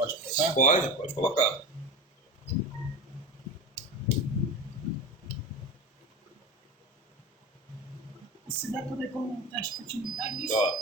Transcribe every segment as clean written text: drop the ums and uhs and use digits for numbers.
Pode colocar? Pode colocar. Se dá poder como um teste de continuidade, isso? Ó,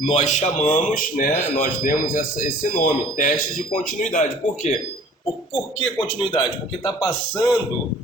nós chamamos, né, nós demos esse nome, teste de continuidade. Por quê? Por que continuidade? Porque está passando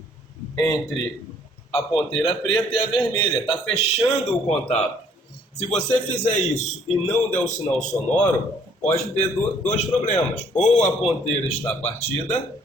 entre a ponteira preta e a vermelha, está fechando o contato. Se você fizer isso e não der o sinal sonoro, pode ter dois problemas. Ou a ponteira está partida,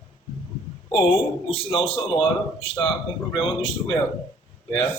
ou o sinal sonoro está com problema do instrumento, né?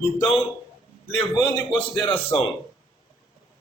Então, levando em consideração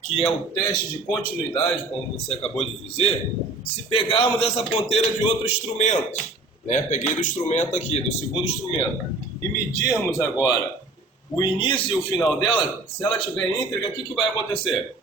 que é o teste de continuidade, como você acabou de dizer, se pegarmos essa ponteira de outro instrumento, né? Peguei do instrumento aqui, do segundo instrumento, e medirmos agora o início e o final dela, se ela tiver íntegra, o que vai acontecer?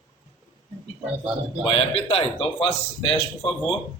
Vai apitar. Então faça esse teste, por favor.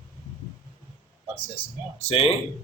Pode ser assim, ó. Sim.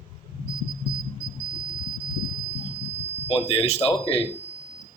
Ponteira está ok.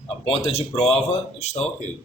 A ponta de prova está ok.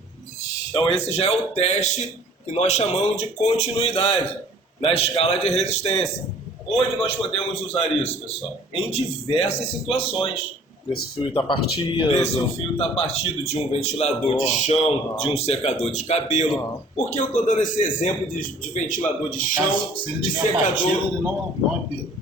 Então esse já é o teste que nós chamamos de continuidade na escala de resistência. Onde nós podemos usar isso, pessoal? Em diversas situações. Ver se o fio está partido. Ver se o fio está partido de um ventilador de chão, de um secador de cabelo. Por que eu estou dando esse exemplo de ventilador de chão, Se ele de tiver partido, secador? ele não apita.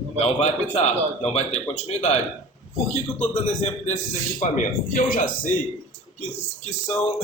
Não vai apitar, não vai ter continuidade. Por que eu estou dando exemplo desses equipamentos? Porque eu já sei que são,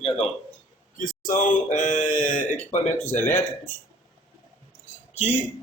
perdão, que são equipamentos elétricos que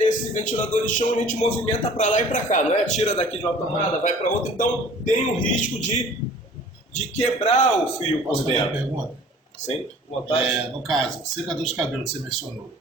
esse ventilador de chão a gente movimenta para lá e para cá, não é? Tira daqui de uma tomada, vai para outra, então tem o risco de quebrar o fio por Posso fazer uma dentro. pergunta? Sim, vontade. No caso, o secador de cabelo que você mencionou,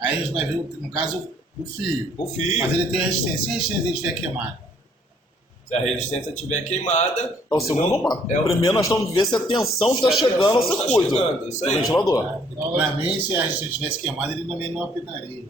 aí a gente vai ver, no caso, o fio. O fio, Mas ele tem resistência. Se a resistência dele estiver queimada, se a resistência estiver queimada... É o segundo passo. É o Primeiro nós estamos vendo se a tensão está a chegando tensão ao está circuito chegando, isso do aí. ventilador. para mim, se a resistência estivesse queimada, ele também não apitaria.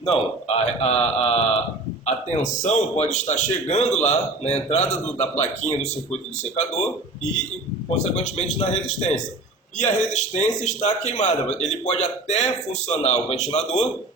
Não, a tensão pode estar chegando lá na entrada da plaquinha do circuito do secador e, consequentemente, na resistência. E a resistência está queimada. Ele pode até funcionar o ventilador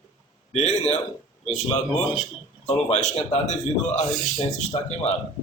dele, né? O ventilador, então não vai esquentar devido à resistência estar queimada.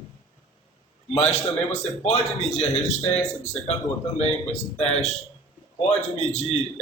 Mas também você pode medir a resistência do secador também com esse teste. Pode medir,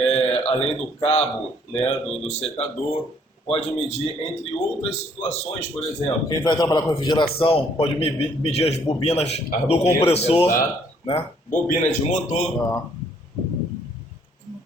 além do cabo, né, do secador, pode medir entre outras situações, por exemplo. Quem vai trabalhar com refrigeração pode medir as bobinas As do bobinas, compressor. exato. Né? Bobina de motor. Ah.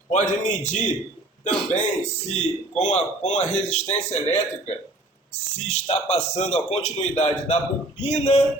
Pode medir também se com a resistência elétrica se está passando a continuidade da bobina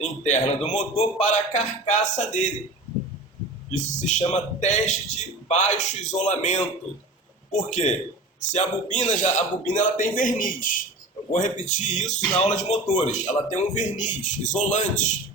interna do motor para a carcaça dele. Isso se chama teste de baixo isolamento. Por quê? Se a bobina ela tem verniz. Eu vou repetir isso na aula de motores. Ela tem um verniz isolante.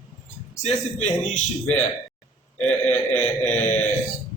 Se esse verniz estiver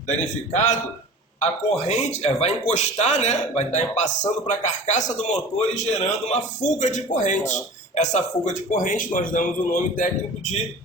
danificado, a corrente vai encostar, né? Vai estar passando para a carcaça do motor e gerando uma fuga de corrente. Essa fuga de corrente nós damos o nome técnico de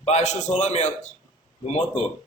baixo isolamento no motor.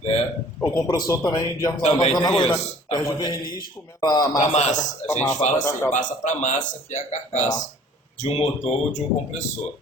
Né? O compressor também de Também tem isso. Perde o verniz, começa Para massa. A gente fala assim, passa para massa, que é a carcaça de um motor ou de um compressor.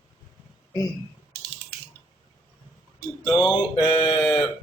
Então,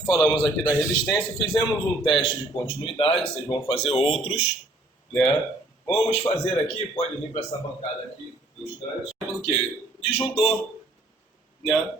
falamos aqui da resistência, fizemos um teste de continuidade, vocês vão fazer outros, né? Vamos fazer aqui, pode vir para essa bancada aqui, do instante, o quê? Disjuntor, né?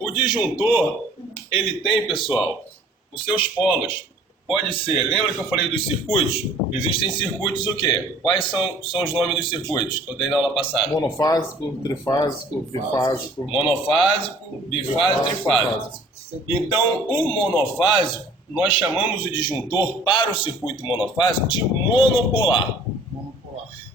O disjuntor, ele tem, pessoal, os seus polos. Pode ser, lembra que eu falei dos circuitos? Existem circuitos o quê? Quais são os nomes dos circuitos que eu dei na aula passada? Monofásico, trifásico, bifásico. Monofásico, bifásico, trifásico. Então, o monofásico, nós chamamos o disjuntor para o circuito monofásico de monopolar.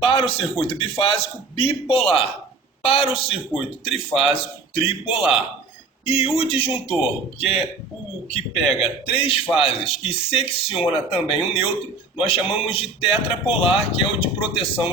Para o circuito bifásico, bipolar. Para o circuito trifásico, tripolar. E o disjuntor, que é o que pega 3 fases e secciona também o neutro, nós chamamos de tetrapolar, que é o de proteção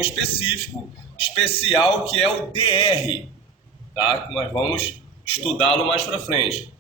especial, que é o DR, tá? Que nós vamos estudá-lo mais para frente.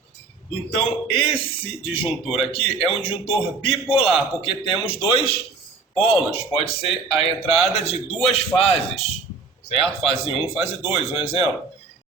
Então, esse disjuntor aqui é um disjuntor bipolar, porque temos dois polos. Pode ser a entrada de duas fases, certo? Fase 1, fase 2, um exemplo.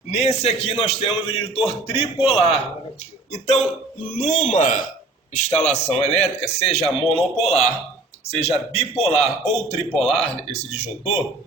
Nesse aqui nós temos o disjuntor tripolar. Então, numa instalação elétrica, seja monopolar, seja bipolar ou tripolar, esse disjuntor,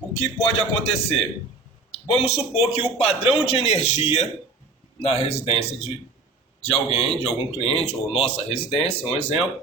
o que pode acontecer? Vamos supor que o padrão de energia na residência de alguém, de algum cliente, ou nossa residência, um exemplo,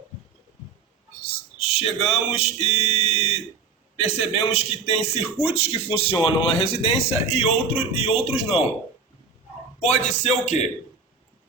chegamos e percebemos que tem circuitos que funcionam na residência e outros não. Pode ser o quê?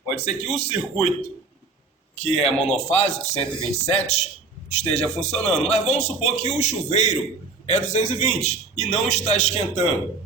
Pode ser que o circuito que é monofásico, 127, esteja funcionando. Mas vamos supor que o chuveiro é 220 e não está esquentando.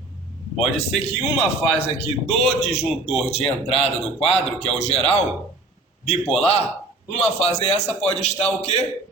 Pode ser que uma fase aqui do disjuntor de entrada do quadro, que é o geral, bipolar, uma fase dessa pode estar o quê?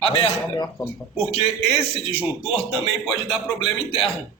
Aberta. Porque esse disjuntor também pode dar problema interno.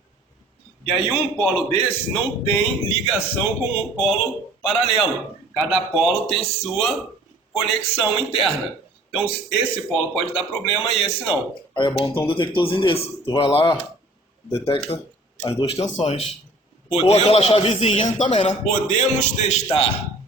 E aí um polo desse não tem ligação com um polo paralelo. Cada polo tem sua conexão interna. Então esse polo pode dar problema e esse não. Aí é bom ter um detectorzinho desse. Tu vai lá, detecta as duas tensões. Ou aquela chavezinha também, né? Podemos testar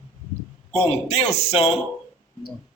com tensão.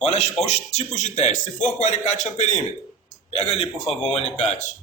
Olha os tipos de teste. Se for com alicate amperímetro, pega ali por favor um alicate.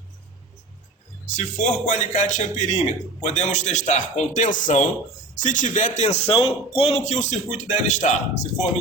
Se for com alicate amperímetro, podemos testar com tensão. Se tiver tensão, como que o circuito deve estar? Se for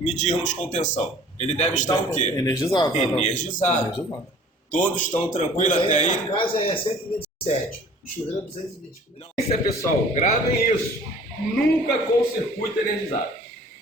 medirmos com tensão, ele deve estar o quê? Energizado. Energizado. Todos estão tranquilos até aí? A casa é 127, o chuveiro é 220. Isso é, pessoal, gravem isso. Nunca com circuito energizado.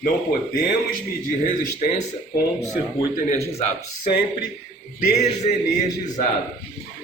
Não podemos medir resistência com circuito energizado. Sempre desenergizado.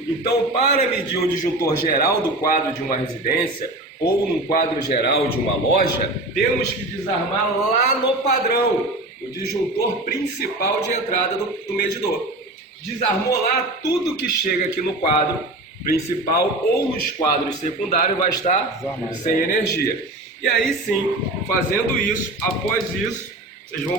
Então, para medir um disjuntor geral do quadro de uma residência ou num quadro geral de uma loja, temos que desarmar lá no padrão o disjuntor principal de entrada do medidor. Desarmou lá, tudo que chega aqui no quadro principal ou nos quadros secundários vai estar sem energia. E aí sim, fazendo isso, após isso, vocês vão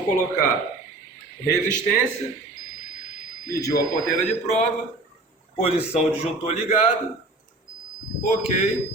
colocar resistência, mediu a ponteira de prova, posição disjuntor ligado, ok,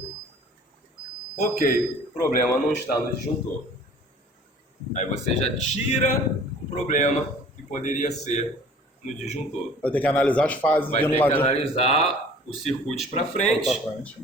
o problema não está no disjuntor. Aí você já tira o problema que poderia ser no disjuntor. Vai ter que analisar as fases. Vai ter que analisar os circuitos para frente,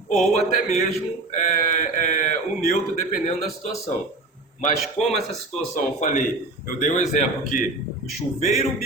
ou até mesmo o neutro, dependendo da situação. Mas como essa situação, eu falei, eu dei um exemplo que o chuveiro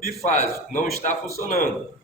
bifásico não está funcionando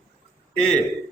e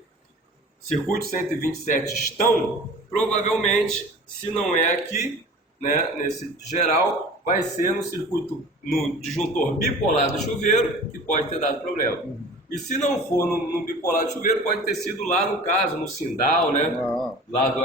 circuito 127 estão, provavelmente, se não é aqui, né, nesse geral, vai ser no circuito, no disjuntor bipolar do chuveiro, que pode ter dado problema. E se não for no bipolar do chuveiro, pode ter sido lá no caso, no sindal, né?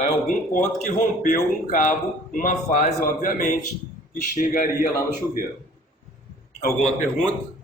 Algum ponto que rompeu um cabo, uma fase, obviamente, que chegaria lá no chuveiro. Alguma pergunta?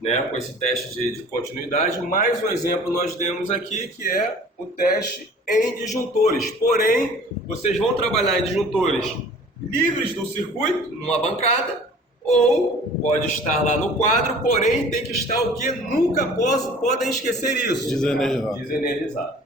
Né, com esse teste de continuidade, mais um exemplo nós demos aqui, que é o teste em disjuntores. Porém, vocês vão trabalhar em disjuntores livres do circuito, numa bancada, ou pode estar lá no quadro, porém tem que estar o que? Nunca podem esquecer isso. Desenergizado.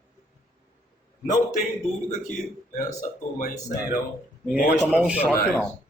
Não tem dúvida que essa turma aí sairão. Ninguém tomou um choque, não.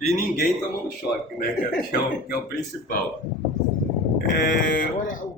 E ninguém tomou um choque, né? Que é o principal. Agora,